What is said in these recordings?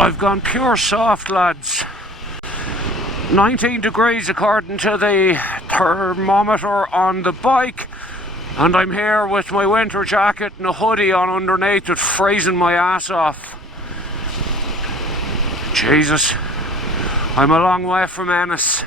I've gone pure soft, lads. 19 degrees according to the thermometer on the bike, and I'm here with my winter jacket and a hoodie on underneath it, freezing my ass off. Jesus, I'm a long way from Ennis.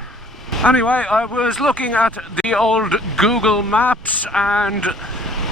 Anyway, I was looking at the old Google Maps, and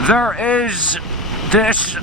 there is this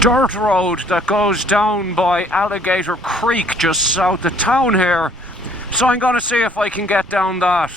dirt road that goes down by Alligator Creek just south of town here. So I'm going to see if I can get down that.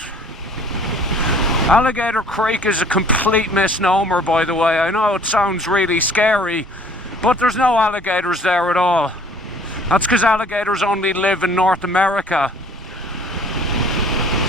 Alligator Creek is a complete misnomer, by the way. I know it sounds really scary, but there's no alligators there at all. That's because alligators only live in North America.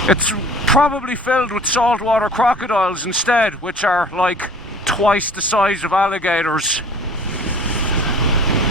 It's probably filled with saltwater crocodiles instead, which are like twice the size of alligators.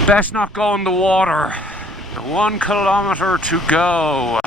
Best not go in the water. 1 kilometer to go.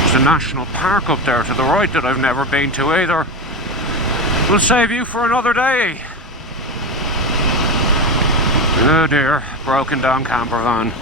There's a national park up there to the right that I've never been to either. We'll save you for another day. Oh dear, broken down camper van.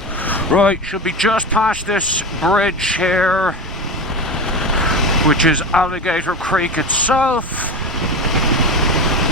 Right, should be just past this bridge here, which is Alligator Creek itself.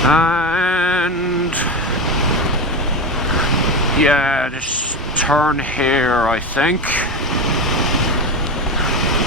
And yeah, this turn here, I think.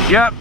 Yep,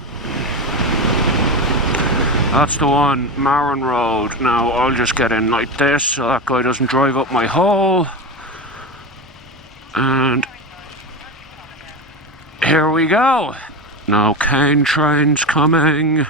that's the one, Marin Road. Now I'll just get in like this so that guy doesn't drive up my hole. And here we go. No cane trains coming.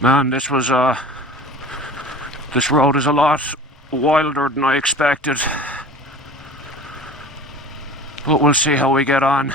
Man, this road is a lot wilder than I expected, but we'll see how we get on.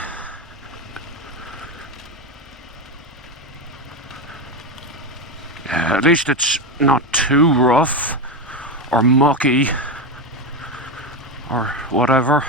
Yeah, at least it's not too rough or mucky or whatever.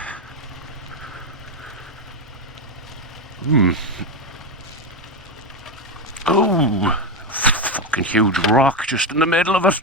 Oh, fucking huge rock just in the middle of it.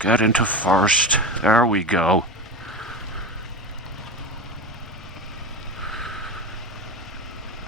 Get into first. There we go.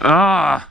Ah!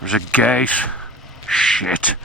There's a gate. Shit.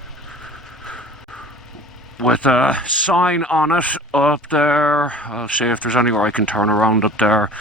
With a sign on it up there. I'll see if there's anywhere I can turn around up there.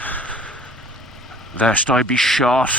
Lest I be shot.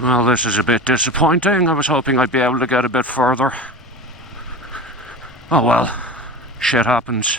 Well, this is a bit disappointing. I was hoping I'd be able to get a bit further. Oh well, shit happens.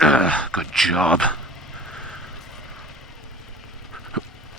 Good job.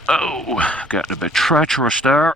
Oh, getting a bit treacherous there.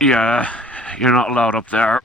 Yeah, you're not allowed up there.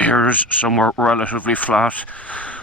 Here's somewhere relatively flat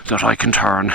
that I can turn.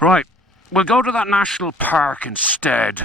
Right, we'll go to that national park instead.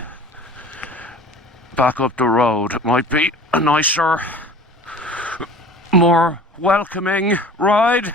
Back up the road. It might be a nicer, more welcoming ride.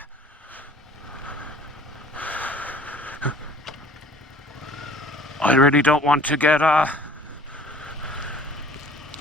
I really don't want to get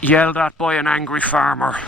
yelled at by an angry farmer.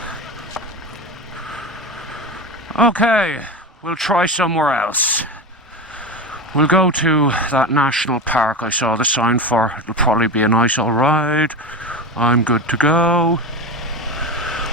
Okay, we'll try somewhere else. We'll go to that national park I saw the sign for. It'll probably be a nice old ride. I'm good to go.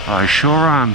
I sure am.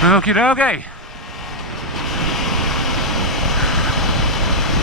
Okie dokie.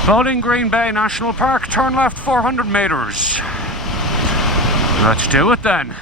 Bowling Green Bay National Park, turn left 400 meters. Let's do it then.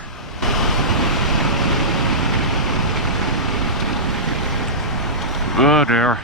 Oh dear.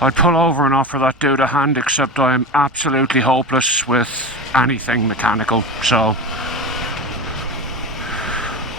I'd pull over and offer that dude a hand, except I'm absolutely hopeless with anything mechanical, so.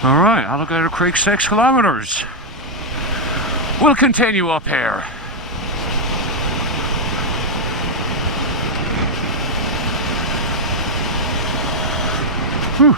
Alright, Alligator Creek 6 kilometers. We'll continue up here. Whew.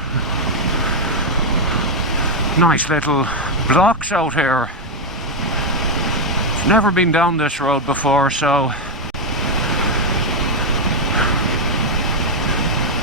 Nice little blocks out here. Never been down this road before, so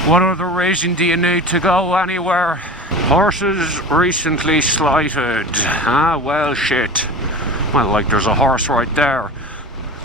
what other reason do you need to go anywhere? Horses recently slighted. Ah, well, shit. Well, like there's a horse right there.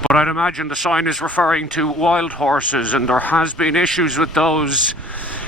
But I'd imagine the sign is referring to wild horses, and there has been issues with those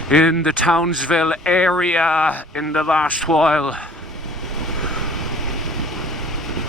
in the Townsville area in the last while.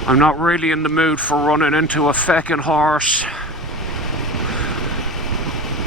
I'm not really in the mood for running into a feckin' horse.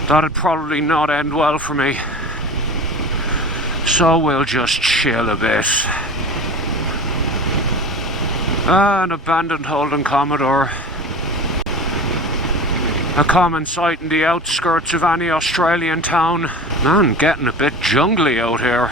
That'd probably not end well for me. So we'll just chill a bit. An abandoned Holden Commodore. A common sight in the outskirts of any Australian town. Man, getting a bit jungly out here.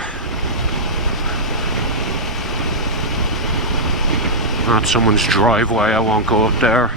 That's someone's driveway, I won't go up there.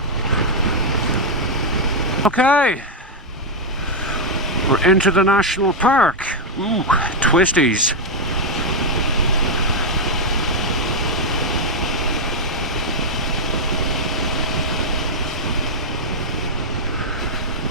Okay. We're into the national park. Ooh, twisties.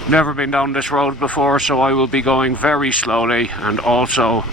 Never been down this road before, so I will be going very slowly, and also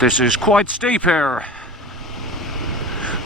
this is quite steep here.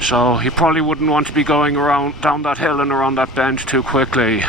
So you probably wouldn't want to be going around down that hill and around that bend too quickly.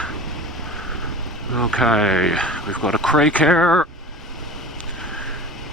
Okay, we've got a creek here.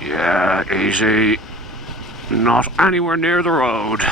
Yeah, easy. Not anywhere near the road.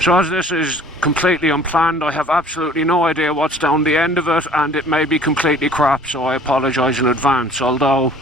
So as this is completely unplanned, I have absolutely no idea what's down the end of it, and it may be completely crap, so I apologise in advance, although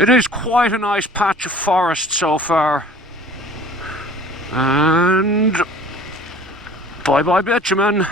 it is quite a nice patch of forest so far. And bye bye bitumen.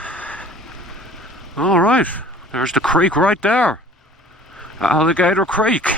Alright, there's the creek right there. Alligator Creek.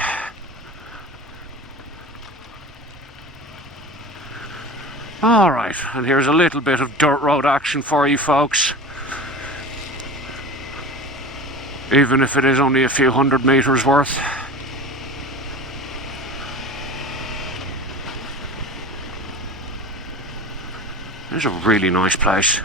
Alright, and here's a little bit of dirt road action for you folks. Even if it is only a few 100 metres worth. This is a really nice place.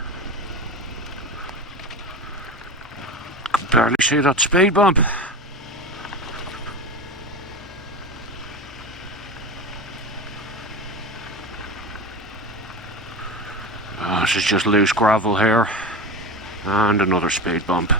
Can barely see that speed bump. This is just loose gravel here. And another speed bump.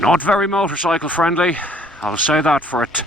Not very motorcycle friendly, I'll say that for it.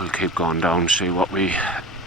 We'll keep going down, see what we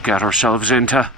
get ourselves into.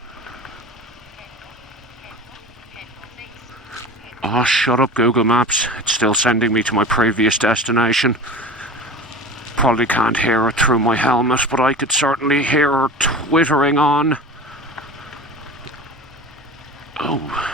Oh, shut up Google Maps. It's still sending me to my previous destination. Probably can't hear it through my helmet, but I could certainly hear her twittering on. Oh.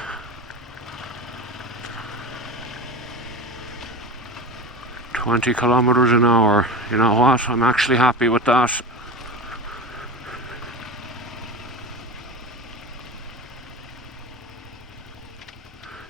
"20 kilometers an hour. You know what? I'm actually happy with that.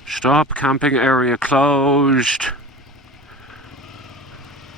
Stop, camping area closed.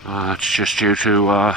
It's just due to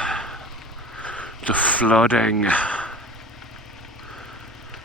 the flooding.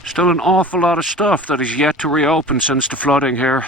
Still an awful lot of stuff that is yet to reopen since the flooding here.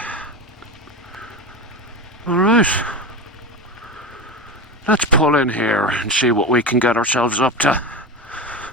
Alright. Let's pull in here and see what we can get ourselves up to.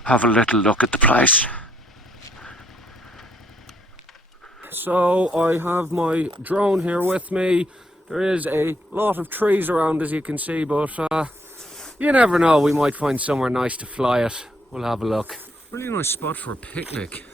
Have a little look at the place. So I have my drone here with me. There is a lot of trees around, as you can see, but you never know, we might find somewhere nice to fly it. We'll have a look. Really nice spot for a picnic.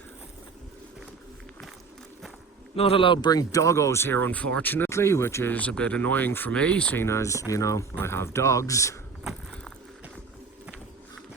Not allowed to bring doggos here, unfortunately, which is a bit annoying for me, seeing as, you know, I have dogs.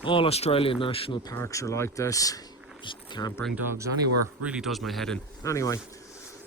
All Australian national parks are like this. Just can't bring dogs anywhere. Really does my head in. Anyway,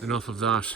enough of that.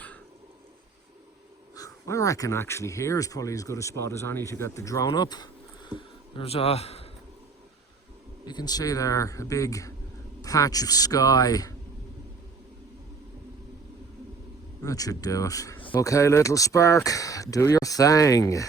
I reckon actually here is probably as good a spot as any to get the drone up. There's a, you can see there, a big patch of sky That should do it. Okay, little spark, do your thing.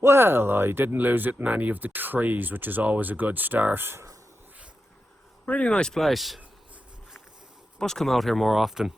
Well, I didn't lose it in any of the trees, which is always a good start. Really nice place. Must come out here more often.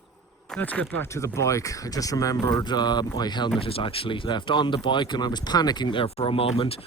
Let's get back to the bike. I just remembered my helmet is actually left on the bike, and I was panicking there for a moment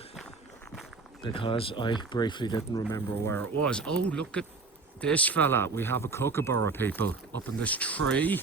because I briefly didn't remember where it was. Oh, look at this fella. We have a kookaburra, people, up in this tree.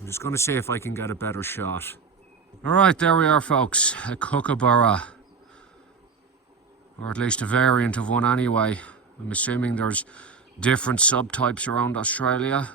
I'm just going to see if I can get a better shot. Alright, there we are, folks. A kookaburra. Or at least a variant of one anyway. I'm assuming there's different subtypes around Australia.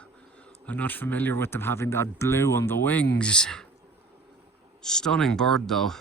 I'm not familiar with them having that blue on the wings. Stunning bird though.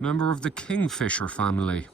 Member of the kingfisher family.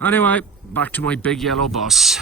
Anyway, back to my big yellow bus.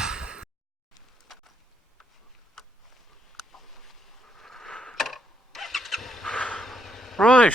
Right,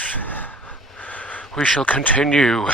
we shall continue.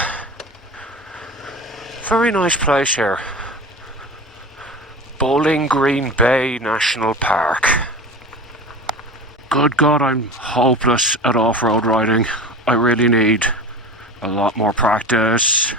Very nice place here. Bowling Green Bay National Park. Good God, I'm hopeless at off-road riding. I really need a lot more practice.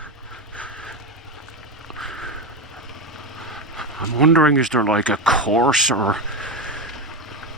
I'm wondering, is there like a course or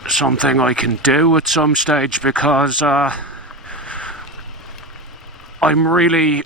something I can do at some stage, because I'm really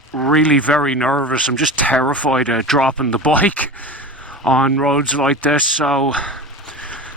very nervous. I'm just terrified of dropping the bike on roads like this. So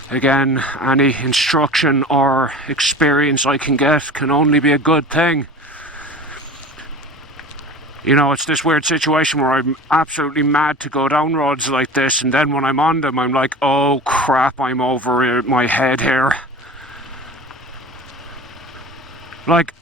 again, any instruction or experience I can get can only be a good thing. You know, it's this weird situation where I'm absolutely mad to go down roads like this, and then when I'm on them I'm like, oh crap, I'm over my head here. Like,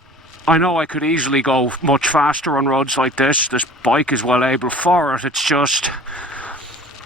I know I could easily go much faster on roads like this. This bike is well able for it. It's just,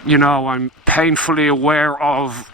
you know, I'm painfully aware of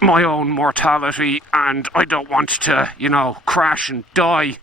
my own mortality and I don't want to, you know, crash and die.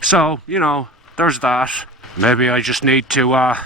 So, you know, there's that. Maybe I just need to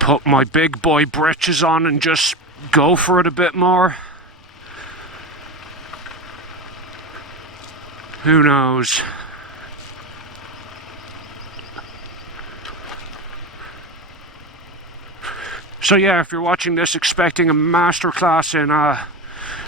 put my big boy britches on and just go for it a bit more. Who knows? So yeah, if you're watching this expecting a masterclass in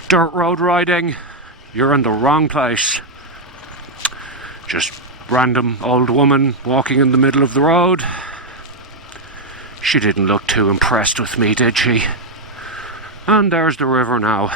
dirt road riding, you're in the wrong place. Just random old woman walking in the middle of the road. She didn't look too impressed with me, did she? And there's the river now.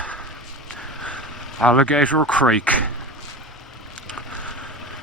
Alligator Creek.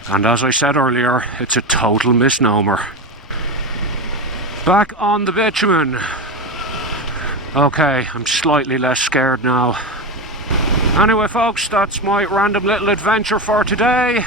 And as I said earlier, it's a total misnomer. Back on the bitumen. Okay, I'm slightly less scared now. Anyway folks, that's my random little adventure for today.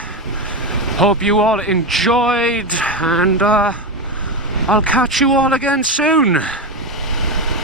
Hope you all enjoyed, and I'll catch you all again soon.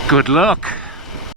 Good luck.